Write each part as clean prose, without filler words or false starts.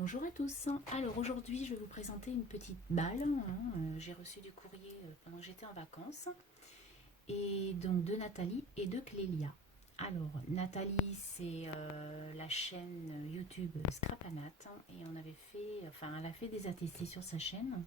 Bonjour à tous. Alors aujourd'hui, je vais vous présenter une petite balle. J'ai reçu du courrier pendant que j'étais en vacances. Et donc de Nathalie et de Clélia. Alors Nathalie, c'est la chaîne YouTube Scrapanat. Et on avait fait, elle a fait des ATC sur sa chaîne.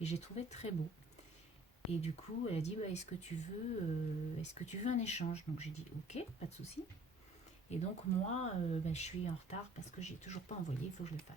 Et j'ai trouvé très beau. Et du coup, elle a dit, est-ce que tu veux un échange? Donc j'ai dit, ok, pas de souci. Et donc moi, je suis en retard parce que j'ai toujours pas envoyé, il faut que je le fasse.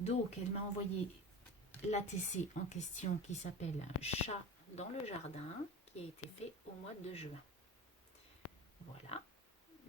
Donc elle m'a envoyé l'ATC en question qui s'appelle Chat dans le jardin, qui a été fait au mois de juin. Voilà,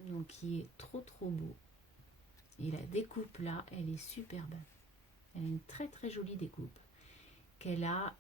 donc qui est trop beau. Et la découpe là, elle est superbe. Elle a une très jolie découpe. Qu'elle a,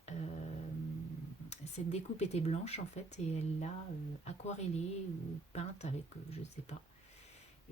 cette découpe était blanche en fait et elle l'a aquarellée ou peinte avec, je sais pas.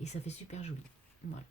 Et ça fait super joli. Voilà.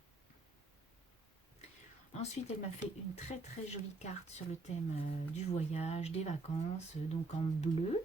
Ensuite, elle m'a fait une très jolie carte sur le thème du voyage, des vacances, donc en bleu.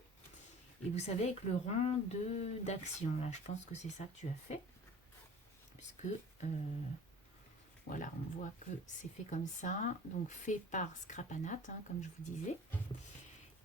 Et vous savez, avec le rond d'action, là, je pense que c'est ça que tu as fait. Puisque, voilà, on voit que c'est fait comme ça. Donc, fait par Scrapanat, comme je vous disais.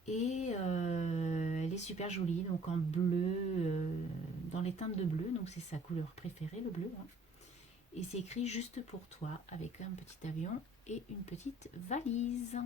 Et elle est super jolie, donc en bleu, dans les teintes de bleu. Donc, c'est sa couleur préférée, le bleu. Et c'est écrit juste pour toi avec un petit avion et une petite valise.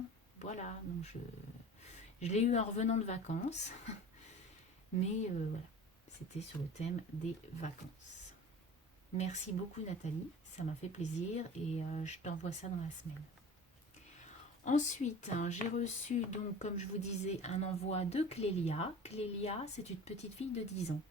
Voilà, donc je l'ai eu en revenant de vacances. Mais voilà, c'était sur le thème des vacances. Merci beaucoup Nathalie, ça m'a fait plaisir et je t'envoie ça dans la semaine. Ensuite, j'ai reçu, donc comme je vous disais, un envoi de Clélia. Clélia, c'est une petite fille de 10 ans.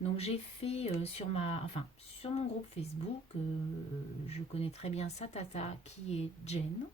Donc j'ai fait sur mon groupe Facebook, je connais très bien sa tata qui est Jen.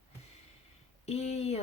Et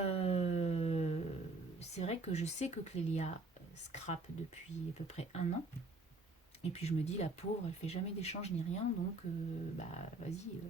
c'est vrai que je sais que Clélia scrape depuis à peu près 1 an. Et puis je me dis, la pauvre, elle fait jamais d'échange ni rien, donc vas-y,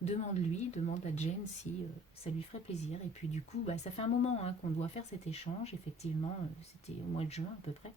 demande à Jen si ça lui ferait plaisir. Et puis du coup, ça fait un moment qu'on doit faire cet échange, effectivement, c'était au mois de juin à peu près.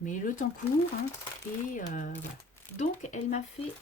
Mais le temps court, et voilà. Donc elle m'a fait,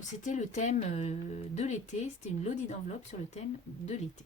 c'était le thème de l'été, c'était une loaded enveloppe sur le thème de l'été.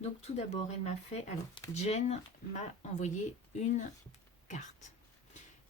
Donc tout d'abord elle m'a fait, alors Jen m'a envoyé une carte.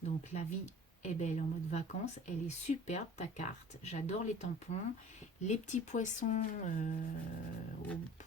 Donc la vie est belle en mode vacances, elle est superbe ta carte, j'adore les tampons, les petits poissons,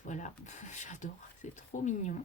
voilà, j'adore, c'est trop mignon.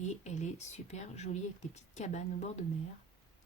Et elle est super jolie avec des petites cabanes au bord de mer.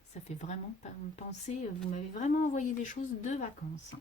Ça fait vraiment penser, vous m'avez vraiment envoyé des choses de vacances.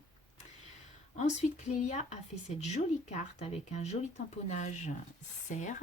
Ensuite, Clélia a fait cette jolie carte avec un joli tamponnage cerf,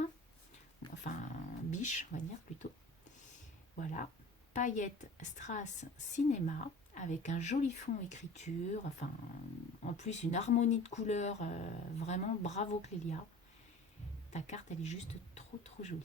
enfin biche, on va dire plutôt. Voilà, paillettes strass cinéma avec un joli fond écriture, enfin en plus une harmonie de couleurs, vraiment bravo Clélia. Ta carte, elle est juste trop jolie.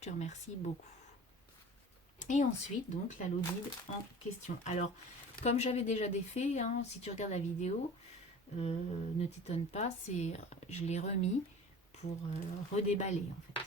Je te remercie beaucoup. Et ensuite, donc, la loaded en question. Alors, comme j'avais déjà défait, si tu regardes la vidéo, ne t'étonne pas, je l'ai remis pour redéballer, en fait.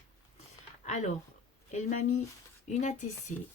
Alors, elle m'a mis une ATC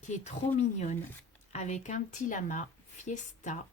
qui est trop mignonne, avec un petit lama, Fiesta.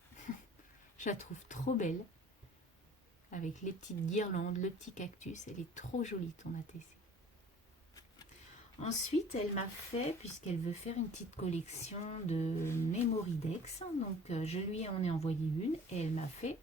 Je la trouve trop belle, avec les petites guirlandes, le petit cactus. Elle est trop jolie, ton ATC. Ensuite, elle m'a fait, puisqu'elle veut faire une petite collection de Memory Decks, donc on ai envoyé une, et elle m'a fait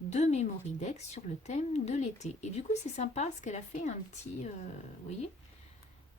2 Memory Decks sur le thème de l'été. Et du coup, c'est sympa, parce qu'elle a fait un petit, vous voyez,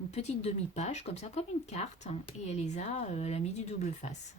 une petite demi-page, comme ça, comme une carte, et elle a mis du double face.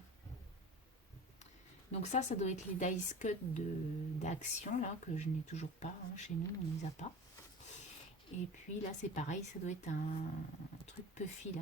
Donc ça doit être les dice cut d'action, là, que je n'ai toujours pas, chez nous, on ne les a pas. Et puis là, c'est pareil, ça doit être un truc puffy, là.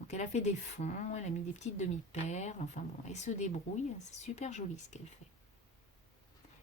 Donc elle a fait des fonds, elle a mis des petites demi-perles, enfin bon, elle se débrouille, c'est super joli ce qu'elle fait.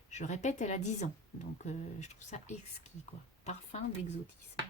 Je répète, elle a 10 ans, donc je trouve ça exquis, quoi. Parfum d'exotisme.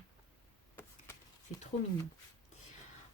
C'est trop mignon.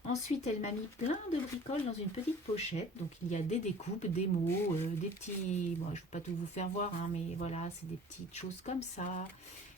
Ensuite, elle m'a mis plein de bricoles dans une petite pochette. Donc, il y a des découpes, des mots, des petits... Bon, je ne vais pas tout vous faire voir, mais voilà, c'est des petites choses comme ça.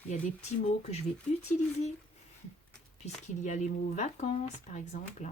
Il y a des petits mots que je vais utiliser, puisqu'il y a les mots vacances, par exemple.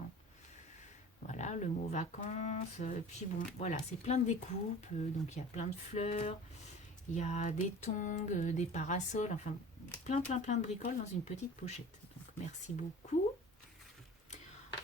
Voilà, le mot vacances. Puis bon, voilà, c'est plein de découpes. Donc, il y a plein de fleurs. Il y a des tongs, des parasols, enfin plein de bricoles dans une petite pochette. Donc merci beaucoup.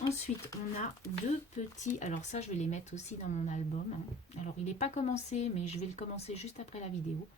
Ensuite, on a deux petits... Alors ça, je vais les mettre aussi dans mon album. Hein. Alors, il n'est pas commencé, mais je vais le commencer juste après la vidéo.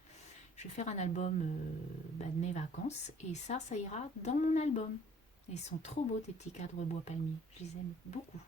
Je vais faire un album de mes vacances. Et ça ira dans mon album. Ils sont trop beaux, tes petits cadres bois palmier. Je les aime beaucoup.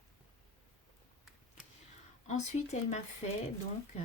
Ensuite, elle m'a fait donc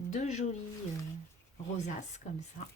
deux jolies rosaces comme ça.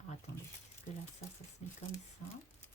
Alors, attendez, parce que là, ça se met comme ça.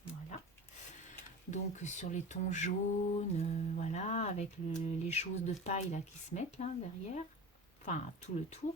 Voilà. Donc sur les tons jaunes, voilà, avec les choses de paille là qui se mettent là derrière, enfin tout le tour.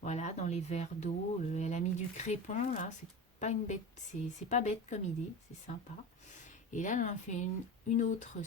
Voilà, dans les verres d'eau, elle a mis du crépon là, c'est pas une bête, c'est pas bête comme idée, c'est sympa. Et là, elle en a fait une autre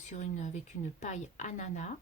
avec une paille ananas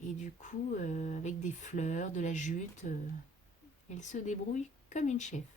et du coup avec des fleurs, de la jute. Elle se débrouille comme une chef.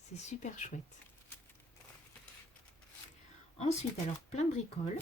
C'est super chouette. Ensuite, alors plein de bricoles.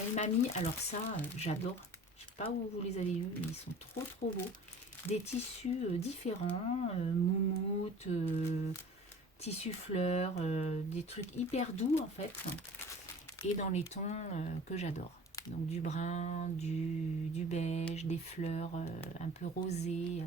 Elle m'a mis, alors ça, j'adore. Je sais pas où vous les avez eus, mais ils sont trop beaux. Des tissus différents, moumoute, tissus fleurs, des trucs hyper doux en fait. Et dans les tons que j'adore. Donc du brun, du beige, des fleurs un peu rosées.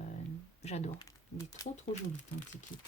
J'adore. Il est trop joli mon petit kit.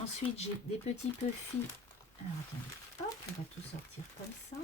Ensuite, j'ai des petits puffy. Alors attendez, hop, on va tout sortir comme ça.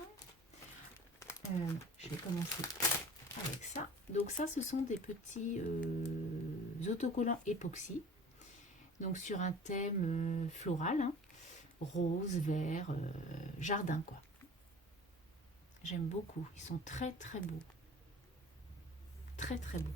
Je vais commencer avec ça. Donc ça, ce sont des petits autocollants époxy. Donc sur un thème floral, hein, rose, vert, jardin quoi. J'aime beaucoup. Ils sont très beaux. Très beaux.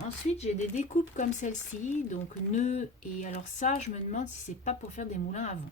Ensuite, j'ai des découpes comme celle-ci, donc nœuds. Et alors ça, je me demande si c'est pas pour faire des moulins à vent.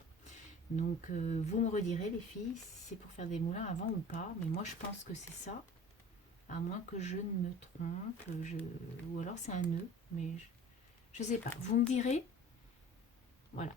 Donc, vous me redirez, les filles, si c'est pour faire des moulins à vent ou pas. Mais moi, je pense que c'est ça. À moins que je ne me trompe. Ou alors, c'est un nœud. Mais je ne sais pas. Vous me direz. Voilà.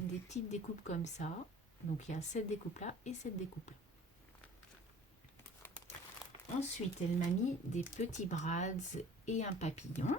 Des petites découpes comme ça. Donc, il y a cette découpe-là et cette découpe-là. Ensuite, elle m'a mis des petits brads et un papillon.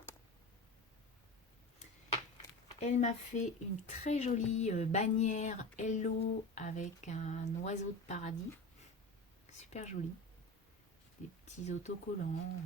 Elle m'a fait une très jolie bannière Hello avec un oiseau de paradis. Super joli. Des petits autocollants.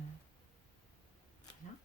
Voilà.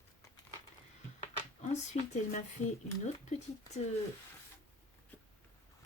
Ensuite, elle m'a fait une autre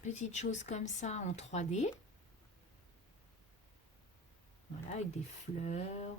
petite chose comme ça en 3D. Voilà, avec des fleurs,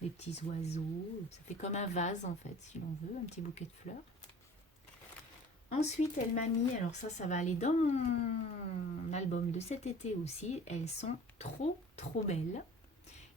des petits oiseaux. Ça fait comme un vase en fait, si l'on veut, un petit bouquet de fleurs. Ensuite, elle m'a mis, alors ça va aller dans mon album de cet été aussi. Elles sont trop belles.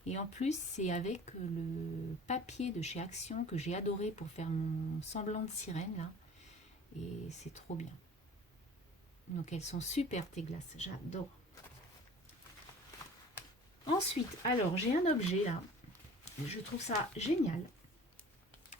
Et en plus, c'est avec le papier de chez Action que j'ai adoré pour faire mon semblant de sirène là. Et c'est trop bien. Donc elles sont super tes glaces, j'adore. Ensuite, alors j'ai un objet là. Je trouve ça génial.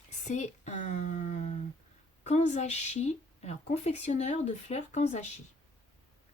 C'est un Kanzashi. Alors, confectionneur de fleurs Kanzashi.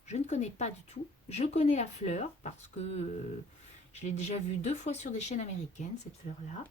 Je ne connais pas du tout. Je connais la fleur parce que je l'ai déjà vue 2 fois sur des chaînes américaines, cette fleur-là.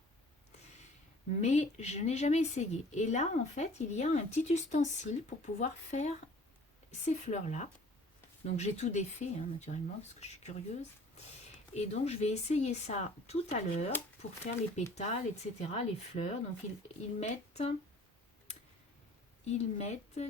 Mais je n'ai jamais essayé. Et là, en fait, il y a un petit ustensile pour pouvoir faire ces fleurs-là. Donc, j'ai tout défait, hein, naturellement, parce que je suis curieuse. Et donc, je vais essayer ça tout à l'heure pour faire les pétales, etc., les fleurs. Donc, ils mettent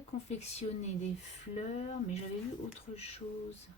confectionner des fleurs, mais j'avais vu autre chose.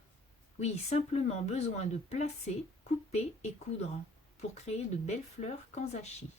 Oui, simplement besoin de placer, couper et coudre pour créer de belles fleurs Kanzashi.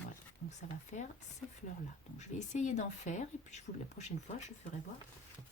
Voilà, donc ça va faire ces fleurs-là. Donc je vais essayer d'en faire et puis la prochaine fois, je ferai voir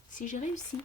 si j'ai réussi.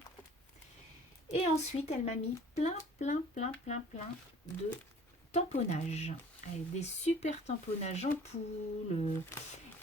Et ensuite, elle m'a mis plein de tamponnages. Avec des super tamponnages en poule,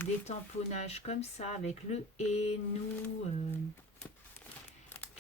des tamponnages comme ça avec le et nous.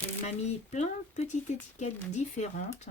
Elle m'a mis plein de petites étiquettes différentes.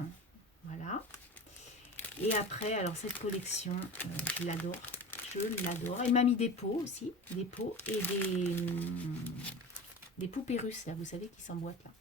Voilà. Et après, alors cette collection, je l'adore. Je l'adore. Elle m'a mis des pots aussi. Des pots et des poupées russes, là, vous savez, qui s'emboîtent là.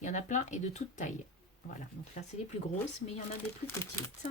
Il y en a plein et de toutes tailles. Voilà. Donc là, c'est les plus grosses, mais il y en a des plus petites.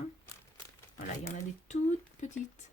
Voilà, il y en a des toutes petites.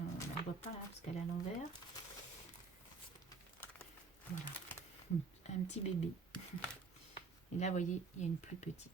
on ne la voit pas là parce qu'elle est à l'envers. Voilà, un petit bébé. Et là, vous voyez, il y a une plus petite.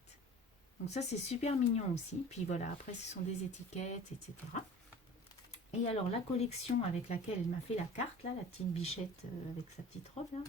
Donc ça, c'est super mignon aussi. Puis voilà, après, ce sont des étiquettes, etc. Et alors, la collection avec laquelle elle m'a fait la carte, là, la petite bichette avec sa petite robe, là,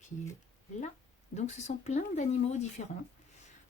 qui est là. Donc, ce sont plein d'animaux différents.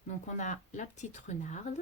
Donc, on a la petite renarde.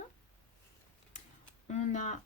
On a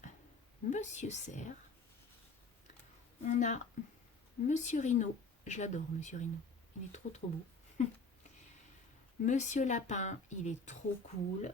Monsieur Cerf. On a Monsieur Rhino. Je l'adore, Monsieur Rhino. Il est trop, trop beau. Monsieur Lapin, il est trop cool.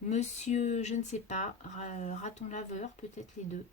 Monsieur, je ne sais pas, raton laveur, peut-être les deux.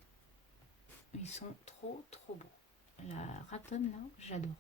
Ils sont trop, trop beaux. La ratonne, là, j'adore.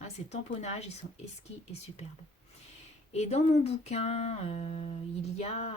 Ah, ces tamponnages, ils sont esquis et superbes. Et dans mon bouquin, il y a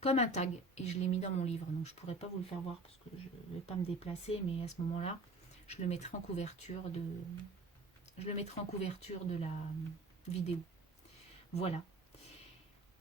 comme un tag. Et je l'ai mis dans mon livre. Donc, je ne pourrais pas vous le faire voir parce que je ne vais pas me déplacer. Mais à ce moment-là, je le mettrai en couverture de... Je le mettrai en couverture de la vidéo. Voilà.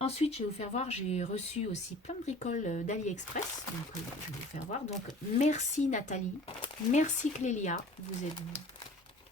Ensuite, je vais vous faire voir, j'ai reçu aussi plein de bricoles d'AliExpress. Donc, je vais vous faire voir. Donc, merci Nathalie. Merci Clélia. Vous êtes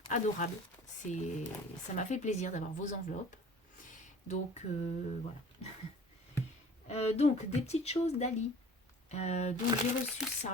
adorables. Ça m'a fait plaisir d'avoir vos enveloppes. Donc, voilà. Donc, des petites choses d'Ali. Donc, j'ai reçu ça.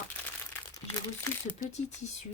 J'ai reçu ce petit tissu.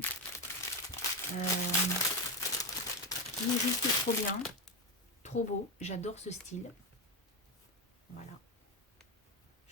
Qui est juste trop bien. Trop beau. J'adore ce style. Voilà.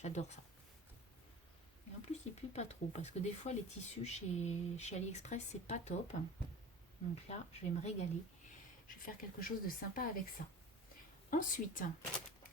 J'adore ça. Et en plus, il pue pas trop. Parce que des fois, les tissus chez AliExpress, c'est pas top. Donc là, je vais me régaler. Je vais faire quelque chose de sympa avec ça. Ensuite,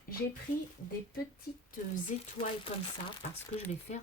j'ai pris des petites étoiles comme ça. Parce que je vais faire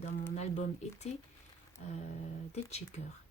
dans mon album été des checkers.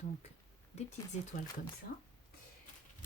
Donc, des petites étoiles comme ça.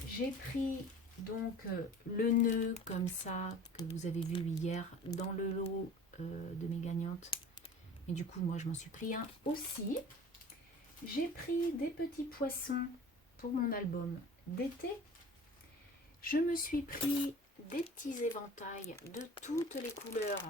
J'ai pris donc le nœud comme ça que vous avez vu hier dans le lot de mes gagnantes. Et du coup, moi, je m'en suis pris un aussi. J'ai pris des petits poissons pour mon album d'été. Je me suis pris des petits éventails de toutes les couleurs.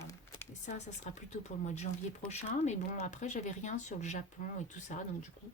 Et ça sera plutôt pour le mois de janvier prochain. Mais bon, après, j'avais rien sur le Japon et tout ça. Donc, du coup,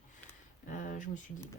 je me suis dit, bah,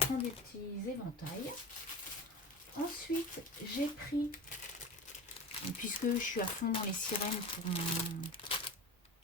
prends des petits éventails. Ensuite, j'ai pris, puisque je suis à fond dans les sirènes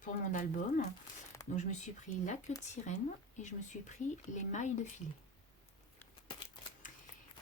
pour mon album, donc je me suis pris la queue de sirène et je me suis pris les mailles de filet.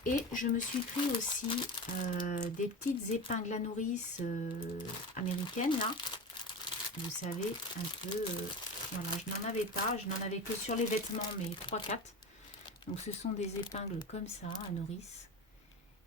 Et je me suis pris aussi des petites épingles à nourrice américaines, là. Vous savez, un peu, voilà, je n'en avais pas, je n'en avais que sur les vêtements, mais 3-4. Donc ce sont des épingles comme ça, à nourrice.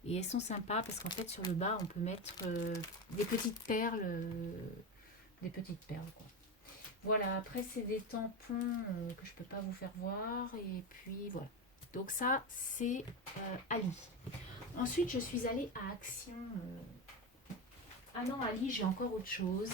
Et elles sont sympas parce qu'en fait sur le bas on peut mettre des petites perles. Quoi. Voilà, après c'est des tampons que je peux pas vous faire voir. Et puis voilà. Donc ça c'est Ali. Ensuite je suis allée à Action. Ah non, Ali, j'ai encore autre chose.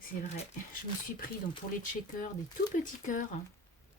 C'est vrai, je me suis pris donc pour les checkers des tout petits cœurs.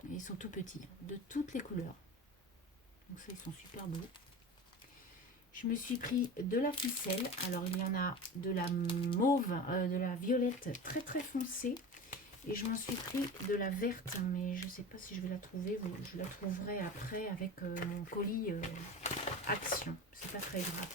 Ils sont tout petits, de toutes les couleurs. Donc ça, ils sont super beaux. Je me suis pris de la ficelle. Alors, il y en a de la mauve, de la violette très très foncée. Et je m'en suis pris de la verte, mais je ne sais pas si je vais la trouver. Je la trouverai après avec mon colis Action. C'est pas très grave.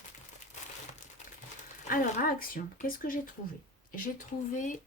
Alors, à Action, qu'est-ce que j'ai trouvé? J'ai trouvé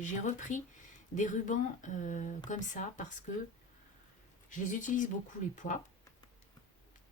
j'ai repris des rubans comme ça parce que je les utilise beaucoup, les pois.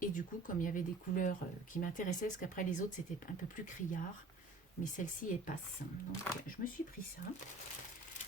Et du coup, comme il y avait des couleurs qui m'intéressaient, parce qu'après les autres c'était un peu plus criard, mais celle-ci est passe. Donc je me suis pris ça.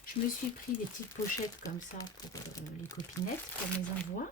Je me suis pris des petites pochettes comme ça pour les copinettes, pour mes envois.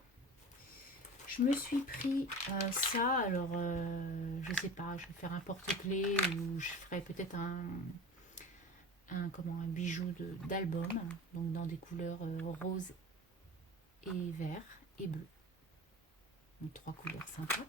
Je me suis pris ça, alors je sais pas, je vais faire un porte-clés ou je ferai peut-être un bijou d'album, donc dans des couleurs rose et vert et bleu. Donc 3 couleurs sympas.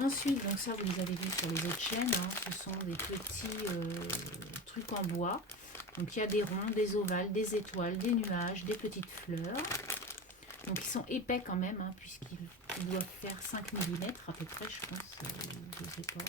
Ensuite, donc ça vous les avez vus sur les autres chaînes, hein, ce sont des petits trucs en bois. Donc il y a des ronds, des ovales, des étoiles, des nuages, des petites fleurs. Donc ils sont épais quand même, hein, puisqu'ils doivent faire 5 mm à peu près, je pense, je sais pas.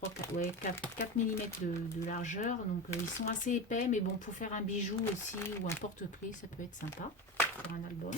3, 4, ouais, 4 mm de largeur. Donc ils sont assez épais, mais bon, pour faire un bijou aussi ou un porte-clés, ça peut être sympa pour un album.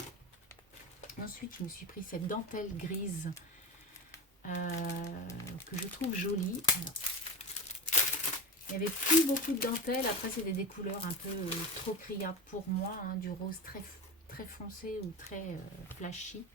Ensuite, je me suis pris cette dentelle grise que je trouve jolie. Alors, il n'y avait plus beaucoup de dentelle. Après, c'était des couleurs un peu trop criardes pour moi, hein, du rose très foncé ou très flashy,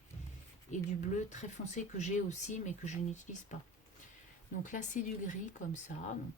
et du bleu très foncé que j'ai aussi, mais que je n'utilise pas. Donc là, c'est du gris comme ça. Donc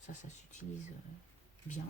ça s'utilise bien.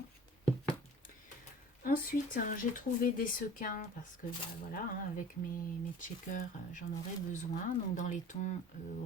Ensuite, hein, j'ai trouvé des sequins parce que bah, voilà, hein, avec mes checkers, j'en aurais besoin. Donc dans les tons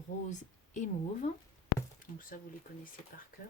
rose et mauve. Donc ça, vous les connaissez par cœur.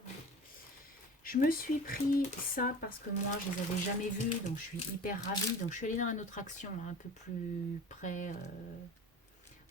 Je me suis pris ça parce que moi, je les avais jamais vus. Donc je suis hyper ravie. Donc je suis allée dans une autre action, hein, un peu plus près,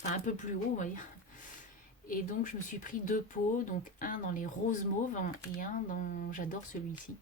enfin un peu plus haut, on va dire. Et donc je me suis pris 2 pots. Donc un dans les roses mauves et un dans, j'adore celui-ci,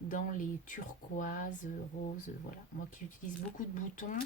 dans les turquoises, roses, voilà. Moi qui utilise beaucoup de boutons,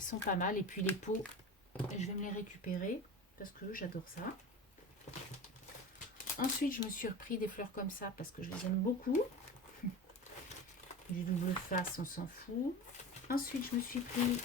sont pas mal. Et puis les pots, je vais me les récupérer parce que j'adore ça. Ensuite, je me suis repris des fleurs comme ça parce que je les aime beaucoup. Du double face, on s'en fout. Ensuite, je me suis pris,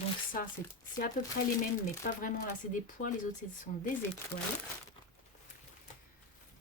donc ça, c'est à peu près les mêmes, mais pas vraiment. Là, c'est des pois, les autres, ce sont des étoiles.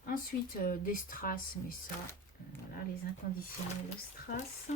Ensuite, des strass, mais ça... Voilà, les inconditionnels strass.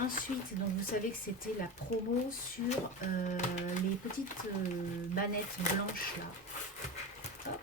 Ensuite, donc vous savez que c'était la promo sur les petites bannettes blanches là. Hop.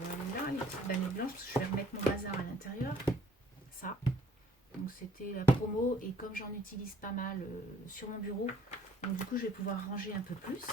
Voilà, les petites bannettes blanches. Je vais remettre mon bazar à l'intérieur. Ça. Donc c'était la promo et comme j'en utilise pas mal sur mon bureau, donc du coup je vais pouvoir ranger un peu plus.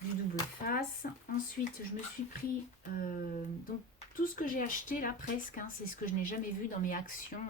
Du double face. Ensuite, je me suis pris donc tout ce que j'ai acheté là presque, hein, c'est ce que je n'ai jamais vu dans mes actions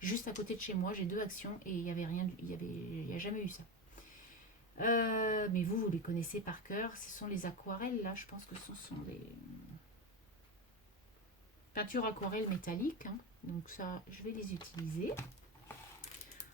juste à côté de chez moi. J'ai 2 actions et il n'y avait rien, il n'y a jamais eu ça. Mais vous les connaissez par cœur. Ce sont les aquarelles là. Je pense que ce sont des peintures aquarelles métalliques. Hein. Donc ça, je vais les utiliser.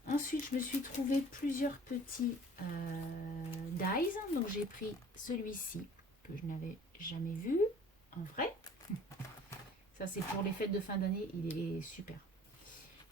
Ensuite, je me suis trouvé plusieurs petits dies. Donc, j'ai pris celui-ci que je n'avais jamais vu en vrai. Ça, c'est pour les fêtes de fin d'année. Il est super.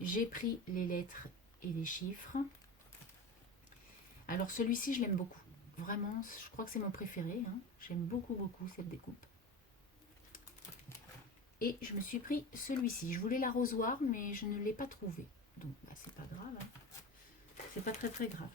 J'ai pris les lettres et les chiffres. Alors, celui-ci, je l'aime beaucoup. Vraiment, je crois que c'est mon préféré. Hein. J'aime beaucoup cette découpe. Et je me suis pris celui-ci. Je voulais l'arrosoir, mais je ne l'ai pas trouvé. Donc, bah, c'est pas grave. Hein. C'est pas très grave.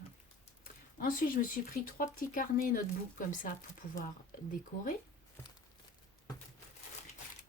Ensuite, je me suis pris 3 petits carnets notebook comme ça pour pouvoir décorer.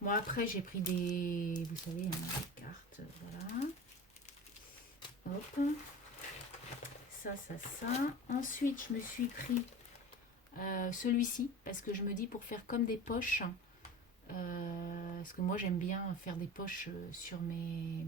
Moi, après, j'ai pris des, vous savez, hein, des cartes. Voilà. Hop. Ça. Ensuite, je me suis pris celui-ci parce que je me dis pour faire comme des poches. Parce que moi, j'aime bien faire des poches sur mes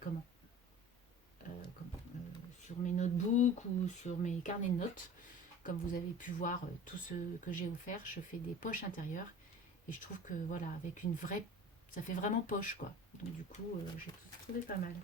comment sur mes notebooks ou sur mes carnets de notes. Comme vous avez pu voir, tout ce que j'ai offert, je fais des poches intérieures. Et je trouve que voilà, avec une vraie... Ça fait vraiment poche, quoi. Donc du coup, j'ai trouvé pas mal.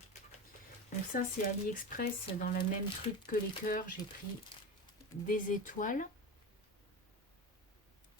Donc ça, c'est AliExpress. Dans le même truc que les cœurs, j'ai pris des étoiles.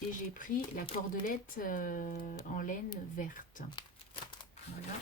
Et j'ai pris la cordelette en laine verte. Voilà.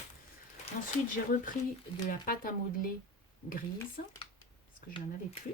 Ensuite, j'ai repris de la pâte à modeler grise, parce que je n'en avais plus.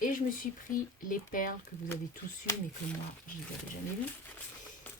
Et je me suis pris les perles que vous avez tous eues, mais que moi, je ne les avais jamais vues.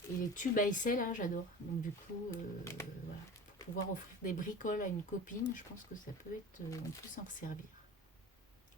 Et les tubes à essai, là, j'adore. Donc du coup, voilà. Pour pouvoir offrir des bricoles à une copine, je pense que ça peut être... on peut s'en servir.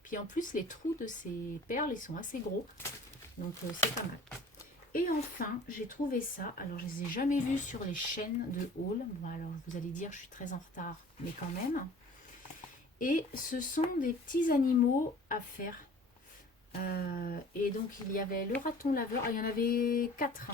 Puis en plus, les trous de ces perles, ils sont assez gros. Donc c'est pas mal. Et enfin, j'ai trouvé ça. Alors, je ne les ai jamais vus sur les chaînes de haul. Bon, alors, vous allez dire, je suis très en retard, mais quand même. Et ce sont des petits animaux à faire. Et donc, il y avait le raton laveur. Ah, il y en avait 4.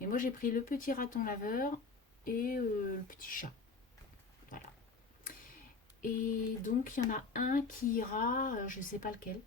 Mais moi, j'ai pris le petit raton laveur et le petit chat. Voilà. Et donc, il y en a un qui ira, je ne sais pas lequel,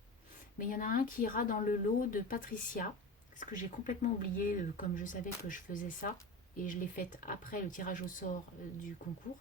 mais il y en a un qui ira dans le lot de Patricia. Parce que j'ai complètement oublié, comme je savais que je faisais ça. Et je l'ai faite après le tirage au sort du concours.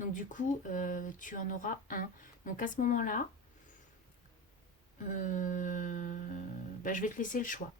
Donc du coup, tu en auras un. Donc à ce moment-là, bah, je vais te laisser le choix.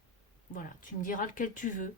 Voilà, tu me diras lequel tu veux.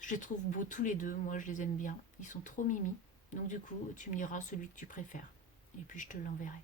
Je les trouve beaux tous les deux, moi je les aime bien. Ils sont trop mimi. Donc du coup, tu me diras celui que tu préfères. Et puis je te l'enverrai.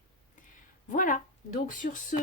Voilà, donc sur ce,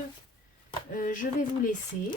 je vais vous laisser.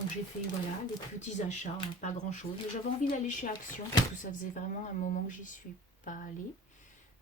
Donc j'ai fait voilà des petits achats, hein, pas grand chose. Mais j'avais envie d'aller chez Action parce que ça faisait vraiment un moment que j'y suis pas allée.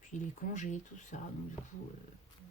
Puis les congés, tout ça. Donc du coup,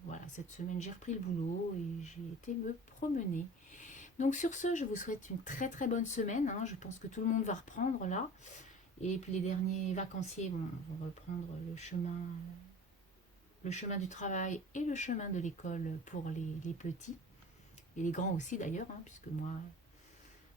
voilà, cette semaine j'ai repris le boulot et j'ai été me promener. Donc sur ce, je vous souhaite une très très bonne semaine. Hein. Je pense que tout le monde va reprendre là. Et puis les derniers vacanciers vont reprendre le chemin du travail et le chemin de l'école pour les petits. Et les grands aussi d'ailleurs, hein, puisque moi,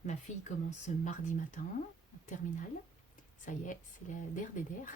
ma fille commence mardi matin, en terminale. Ça y est, c'est la der des der.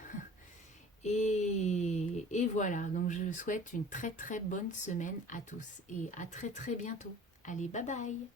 Et voilà, donc je souhaite une très très bonne semaine à tous et à très très bientôt. Allez, bye bye!